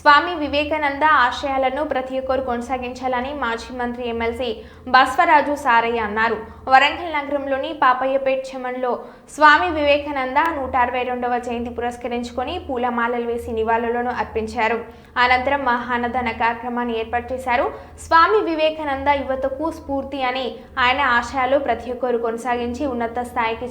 స్వామి వివేకానంద ఆశయాలను ప్రతి ఒక్కరు కొనసాగించాలని మాజీ మంత్రి ఎమ్మెల్సీ బస్వరాజు సారయ్య అన్నారు. వరంగల్ నగరంలోని పాపయ్యపేట్ చెమన్లో స్వామి వివేకానంద 162వ జయంతి పురస్కరించుకొని పూలమాలలు వేసి నివాళులను అర్పించారు. అనంతరం మహాన్నదాన కార్యక్రమాన్ని ఏర్పాటు చేశారు. స్వామి వివేకానంద యువతకు స్ఫూర్తి అని, ఆయన ఆశయాలు ప్రతి ఒక్కరు కొనసాగించి ఉన్నత స్థాయికి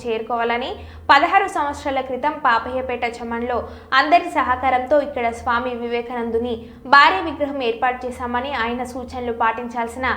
చేరుకోవాలని 16 సంవత్సరాల క్రితం పాపయ్యపేట చెమన్లో అందరి సహకారంతో ఇక్కడ స్వామి వివేకానందుని భారీ విగ్రహం ఏర్పాటు చేశామని, ఆయన సూచనలు పాటించాల్సిన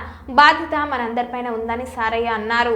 బాధ్యత మనందరిపైన ఉందని సారయ్య అన్నారు.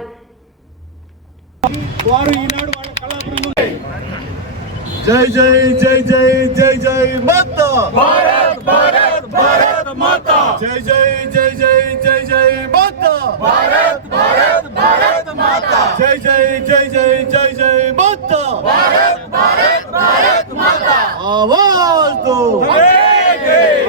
జై జై జై జై జై జై మాతా భారత్ భారత్ భారత్ మాతా జై జై జై జై జై జై మాతా భారత్ భారత్ భారత్ మాతా జై జై జై జై జై జై మాతా భారత్ భారత్ భారత్ మాతా आवाज दो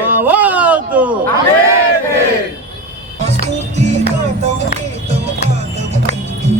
आवाज दो स्फूर्ति माता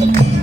Okay.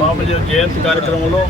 బాబుజీ జయంతి కార్యక్రమంలో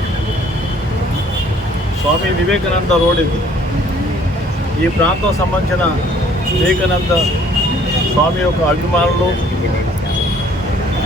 స్వామి వివేకానంద రోడ్ ఇది. ఈ ప్రాంతం సంబంధించిన వివేకానంద స్వామి యొక్క అభిమానులు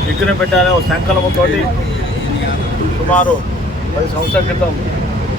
విగ్రహం పెట్టాలనే ఒక సంకల్పంతో సుమారు 10 సంవత్సరాల క్రితం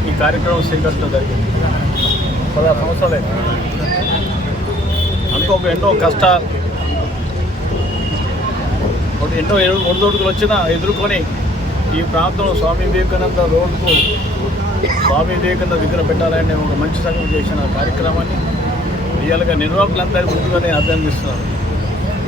ఈ కార్యక్రమం స్వీకరించడం జరిగింది. 16 సంవత్సరాలే ఎన్నో కష్టాలు, ఎన్నో ఒడిదొడుకులు వచ్చినా ఎదుర్కొని ఈ ప్రాంతంలో స్వామి వివేకానంద రోడ్కు స్వామి వివేకానంద విగ్రహం పెట్టాలని ఒక మంచి సంఘం చేసిన కార్యక్రమాన్ని రియల్గా నిర్వాహకులందరూ ముందుగానే అభినందిస్తున్నారు.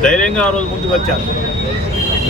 ధైర్యంగా ఆ రోజు ముందుకు వచ్చారు.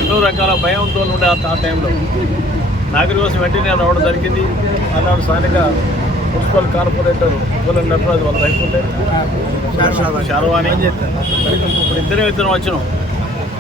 ఎన్నో రకాల భయంతో ఉండే ఆ టైంలో నాగరి కోసం వెంటనే రావడం జరిగింది. ఆనాడు స్థానిక మున్సిపల్ కార్పొరేటర్ పూల నటరాజు వాళ్ళ రైతుంటే శారవాణి ఇప్పుడు ఇద్దరం వచ్చినాం.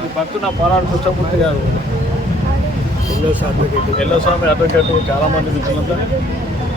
ఈ పక్కన పాలాడు కృష్ణమూర్తి గారు, ఎల్లస్వామి అడ్వకేట్, చాలామంది మిత్రులంతా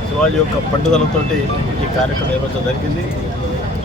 శివాజీ యొక్క పట్టుదలతోటి ఈ కార్యక్రమం నిర్వహించడం జరిగింది.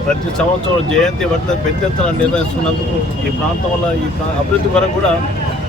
ప్రతి సంవత్సరం జయంతి పెద్ద ఎత్తున నిర్వహిస్తున్నందుకు ఈ ప్రాంతం వల్ల ఈ అభివృద్ధి వరకు కూడా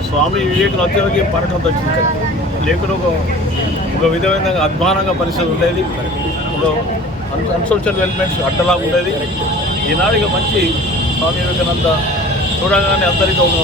స్వామి వివేకానంద అత్యవకి పర్యటన వచ్చింది. లేకుండా ఒక విధమైన అధ్వానంగా పరిస్థితి ఉండేది. ఒక అన్సోషల్ ఎలిమెంట్స్ అడ్డలా ఉండేది. ఈనాడు మంచి స్వామి వివేకానంద చూడగానే అందరికీ ఒక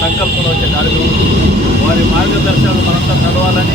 సంకల్పం వచ్చే కార్యక్రమం. వారి మార్గదర్శకాలు మనంతా నడవాలని,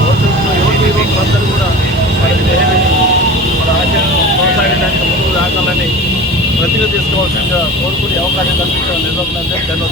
భవిష్యత్తులో యువకులందరూ కూడా వారి దేహాన్ని మన ఆచరణ కొనసాగడానికి ముందుకు రాగాలని ప్రతిగా తీసుకోవాల్సిందిగా కోరుకునే అవకాశం కల్పించిన నిర్వహణ ధన్యవాదాలు.